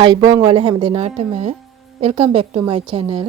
අයිබෝන් ඔයාලා හැම දිනාටම welcome back to my channel.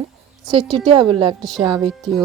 So today I would like to share with you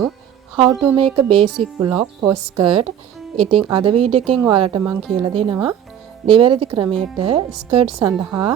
how to make a basic block post skirt. ඉතින් අද video එකෙන් ඔයාලට මම කියලා දෙනවා නිවැරදි ක්‍රමයට ස්කර්ට් සඳහා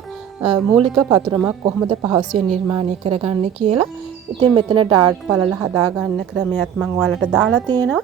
මූලික පතුරමක් කොහොමද පහසුවෙන් නිර්මාණය කරගන්නේ කියලා. ඉතින් මෙතන ඩාර්ට් පළල හදාගන්න ක්‍රමයක් මම ඔයාලට දාලා තියෙනවා.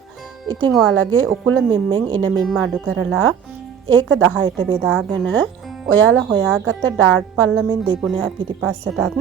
ඉතින් ඔයාලගේ උකුල මිම්මෙන් ඉන මිම්ම අඩු කරලා ඒක 10ට බෙදාගෙන ඔයාලා හොයාගත්ත ඩාර්ට් පල්ලමෙන් දෙගුණයක් පිටිපස්සටත්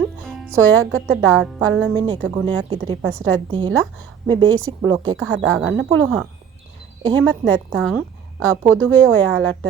සොයාගත්ත ඩාර්ට් පල්ලමෙන් එක ගුණයක් ඉදිරිපස්සටත් දීලා මේ බේසික් බ්ලොක් එක හදාගන්න පුළුවන්. එහෙමත් නැත්නම් පොදුවේ ඔයාලට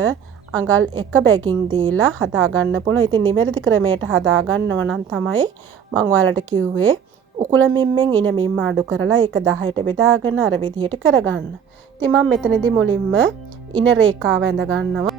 අඟල් එක බැගින් දීලා හදාගන්න පුළුවන්. ඉතින් නිවැරදි ක්‍රමයට හදාගන්නව නම් තමයි මම ඔයාලට කිව්වේ උකුල මිම්මෙන් ඉන මිම්ම අඩු කරලා ඒක 10ට බෙදාගෙන අර විදිහට කරගන්න. ඉතින් මම මෙතනදී මුලින්ම ඉන රේඛාව ඇඳ ගන්නවා.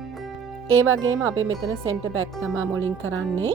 ඒ වගේම අපි මෙතන සෙන්ටර් බැක් තමයි මුලින් කරන්නේ.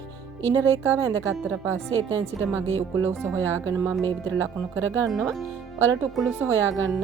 ඉන රේඛාව ඇඳගත්තට පස්සේ එතෙන් සිට මගේ උකුල උස හොයාගෙන මම මේ විදිහට ලකුණු කරගන්නවා. ඔයාලට උකුල උස හොයාගන්න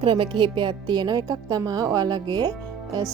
ක්‍රම කිහිපයක් තියෙනවා. එකක් තමයි ඔයාලගේ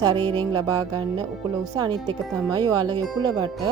ශරීරයෙන් ලබා ගන්න උකුල උස. අනිත් එක තමයි ඔයාලගේ උකුල වට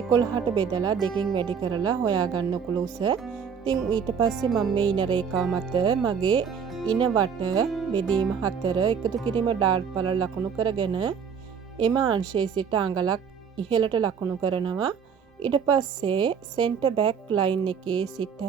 11ට බෙදලා දෙකෙන් වැඩි කරලා හොයාගන්න උකුල උස. ඉතින් ඊට පස්සේ මම මේ ඉන රේඛාව මත මගේ ඉන වට බෙදීම 4 එකතු කිරීම ඩාර්ට් පළල ලකුණු කරගෙන එම අංශයේ සිට අඟලක් ඉහළට ලකුණු කරනවා. ඊට පස්සේ සෙන්ටර් බැක් ලයින් එකේ සිට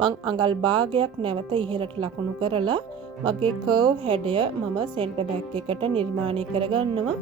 මං අඟල් භාගයක් නැවත ඉහළට ලකුණු කරලා මගේ කර්ව් හැඩය මම සෙන්ටර් බැක් එකට නිර්මාණය කරගන්නවා.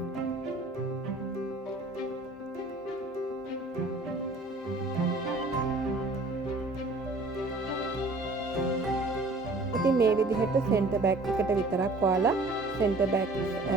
ඉතින් මේ විදිහට සෙන්ටර් බැක් එකට විතරක් ඔයාලා සෙන්ටර් බැක්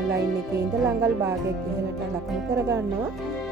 ලයින් එකේ ඉඳලා අඟල් භාගයක් ඉහළට ලකුණු කරගන්නවා.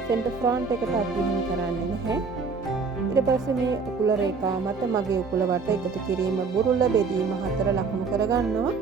සෙන්ටර් ෆ්‍රන්ට් එකට අධ්‍යයනය කරන්නේ නැහැ. ඊට පස්සේ මේ උකුල රේඛාව මත මගේ උකුල වට එකතු කිරීම බුරුල බෙදීම 4 ලකුණු කරගන්නවා.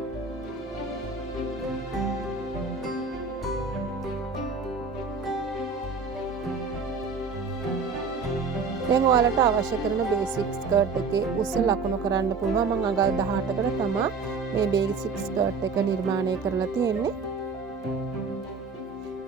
දැන් ඔයාලට අවශ්‍ය කරන බේසික් ස්කර්ට් එකේ උස ලකුණු කරන්න පුළුවන්. මම අඟල් 18කට තමයි මේ බේසික් ස්කර්ට් එක නිර්මාණය කරලා තියෙන්නේ.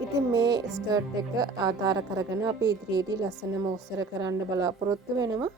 ඉතින් මේ ස්කර්ට් එක ආධාර කරගෙන අපි ඉදිරියේදී ලස්සනම උස්සර කරන්න බලාපොරොත්තු වෙනවා.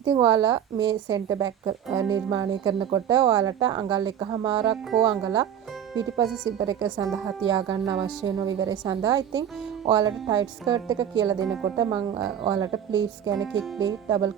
ඉතින් ඔයාලා මේ සෙන්ටර් බැක් නිර්මාණය කරනකොට ඔයාලට අඟල් 1.5ක් හෝ අඟලක් පිටිපස්ස සිපර් එක සඳහා තියාගන්න අවශ්‍ය වෙන විවරය සඳහා. ඉතින් ඔයාලට ටයිට් ස්කර්ට් එක කියලා දෙනකොට මම ඔයාලට ප්ලීට්ස් කියන්නේ කික් ප්ලීට්, ඩබල්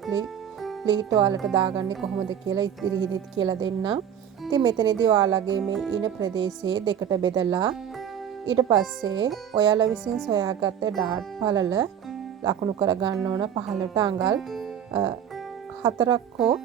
ප්ලීට් ඔයාලට දාගන්නේ කොහොමද කියලා ඉදිරියේදී කියලා දෙන්නම්. ඉතින් මෙතනදී ඔයාලගේ මේ ඉන ප්‍රදේශයේ දෙකට බෙදලා ඊට පස්සේ ඔයාලා විසින් සොයාගත්ත ඩාර්ට් පළල ලකුණු කර ගන්න ඕන පහළට අඟල් 4ක් හෝ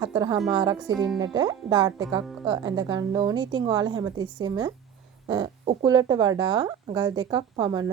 4.5ක් සිරින්නට ඩාර්ට් එකක් ඇඳ ගන්න ඕනේ. ඉතින් ඔයාලා හැමතිස්සෙම උකුලට වඩා අඟල් 2ක් පමණ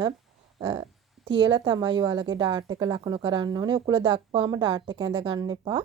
තියලා තමයි ඔයාලගේ ඩාර්ට් එක ලකුණු කරන්න ඕනේ. උකුල දක්වාම ඩාර්ට් එක ඇඳ ගන්න එපා.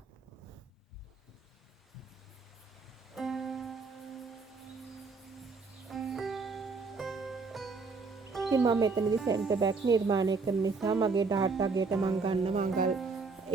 ඉතින් මම මෙතනදී සෙන්ටර් බැක් නිර්මාණය කරන නිසා මගේ ඩාර්ට් අගයට මම ගන්නවා අඟල්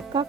1ක්.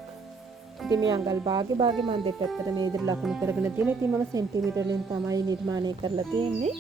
ඉතින් මේ අඟල් භාගේ මම දෙපැත්තට මේ විදිහට ලකුණු කරගෙන තියෙනවා. ඉතින් මම සෙන්ටිමීටර් වලින් තමයි නිර්මාණය කරලා තියෙන්නේ.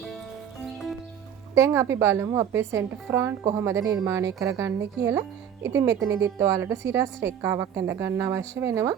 දැන් අපි බලමු අපේ සෙන්ටර් ෆ්‍රන්ට් කොහොමද නිර්මාණය කරගන්නේ කියලා. ඉතින් මෙතනදිත් ඔයාලට සිරස් රේඛාවක් ඇඳ ගන්න අවශ්‍ය වෙනවා.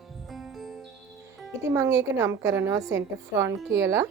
ඉතින් මම ඒක නම් කරනවා සෙන්ටර් ෆ්‍රන්ට් කියලා.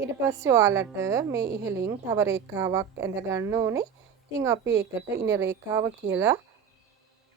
ඊට පස්සේ ඔයාලට මේ ඉහළින් තව රේඛාවක් ඇඳ ගන්න ඕනේ. ඉතින් අපි ඒකට ඉන රේඛාව කියලා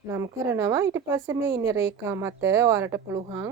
නම් කරනවා. ඊට පස්සේ මේ ඉන රේඛාව මත ඔයාලට පුළුවන්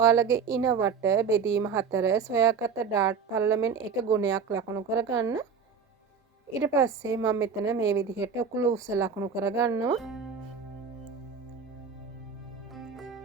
ඔයාලගේ ඉන වට බෙදීම 4 සොයාගත්ත ඩාර්ට් පල්ලමෙන් එක ගුණයක් ලකුණු කරගන්න. ඊට පස්සේ මම මෙතන මේ විදිහට උකුල උස ලකුණු කරගන්නවා.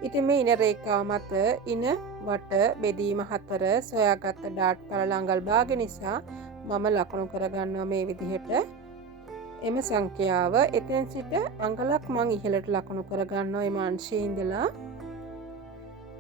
ඉතින් මේ ඉන රේඛාව මත ඉන වට බෙදීම 4 සොයාගත්ත ඩාර්ට් පළල අඟල් භාග නිසා මම ලකුණු කරගන්නවා මේ විදිහට. එම සංඛ්‍යාව එතෙන් සිට අඟලක් මං ඉහළට ලකුණු කරගන්නවා එම අංශයේ ඉඳලා.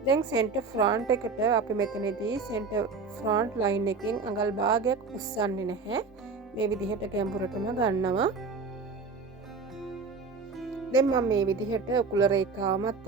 දැන් සෙන්ටර් ෆ්‍රන්ට් එකට අපි මෙතනදී සෙන්ටර් ෆ්‍රන්ට් ලයින් එකෙන් අඟල් භාගයක් උස්සන්නේ නැහැ. මේ විදිහට ගැඹුරටම ගන්නවා. දැන් මම මේ විදිහට උකුල රේඛාව මත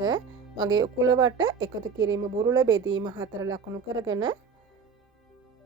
මගේ උකුල වට එකතු කිරීම බුරුල බෙදීම 4 ලකුණු කරගෙන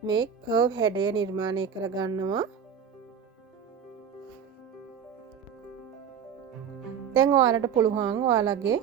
මේ කර්ව් හැඩය නිර්මාණය කරගන්නවා. දැන් ඔයාලට පුළුවන් ඔයාලගේ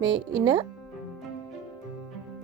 මේ ඉන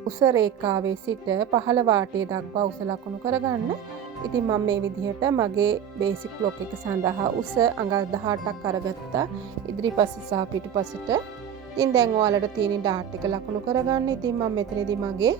උස රේඛාවේ සිට පහළ වාටය දක්වා උස ලකුණු කරගන්න. ඉතින් මම මේ විදිහට මගේ බේසික් බ්ලොක් එක සඳහා උස අඟල් 18ක් අරගත්තා ඉදිරිපස සහ පිටුපසට. ඉතින් දැන් ඔයාලට තියෙන ඩාට් එක ලකුණු කරගන්න. ඉතින් මම මෙතනදී මගේ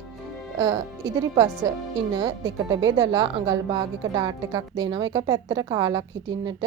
ඉදිරිපස ඉන දෙකට බෙදලා අඟල් භාගයක ඩාට් එකක් දෙනවා. එක පැත්තට කාලක් හිටින්නට.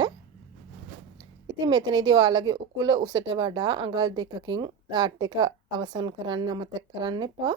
ඉතින් මෙතනදී ඔයාලගේ උකුල උසට වඩා අඟල් දෙකකින් ඩාට් එක අවසන් කරන්න අමතක කරන්න එපා.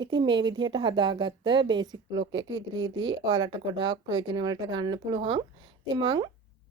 ඉතින් මේ විදිහට හදාගත්ත බේසික් බ්ලොක් එක ඉදිරියේදී ඔයාලට ගොඩාක් ප්‍රයෝජන වලට ගන්න පුළුවන්. ඉතින් මම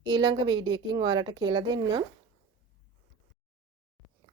ඊළඟ වීඩියෝ එකකින් ඔයාලට කියලා දෙන්නම්.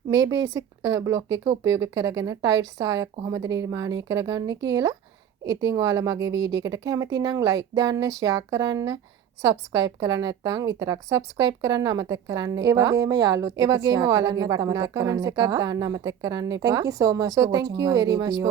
මේ බේසික් බ්ලොක් එක උපයෝග කරගෙන ටයිල්ස් සායක් කොහොමද නිර්මාණය කරගන්නේ කියලා. ඉතින් ඔයාලා මගේ වීඩියෝ එකට කැමති නම් ලයික් දාන්න, ෂෙයා කරන්න, සබ්ස්ක්‍රයිබ් කරලා නැත්නම් විතරක් සබ්ස්ක්‍රයිබ් කරන්න අමතක කරන්න එපා. ඒ වගේම යාළුවොත් එක්ක ඔයාලගේ වටිනා කමෙන්ට්ස් එකක් දාන්න අමතක කරන්න එපා. Thank you so much for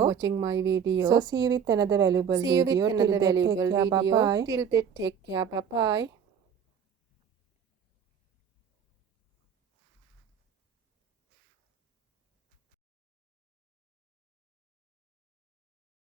watching my video. So see you with another valuable video. Till then take care. Bye bye.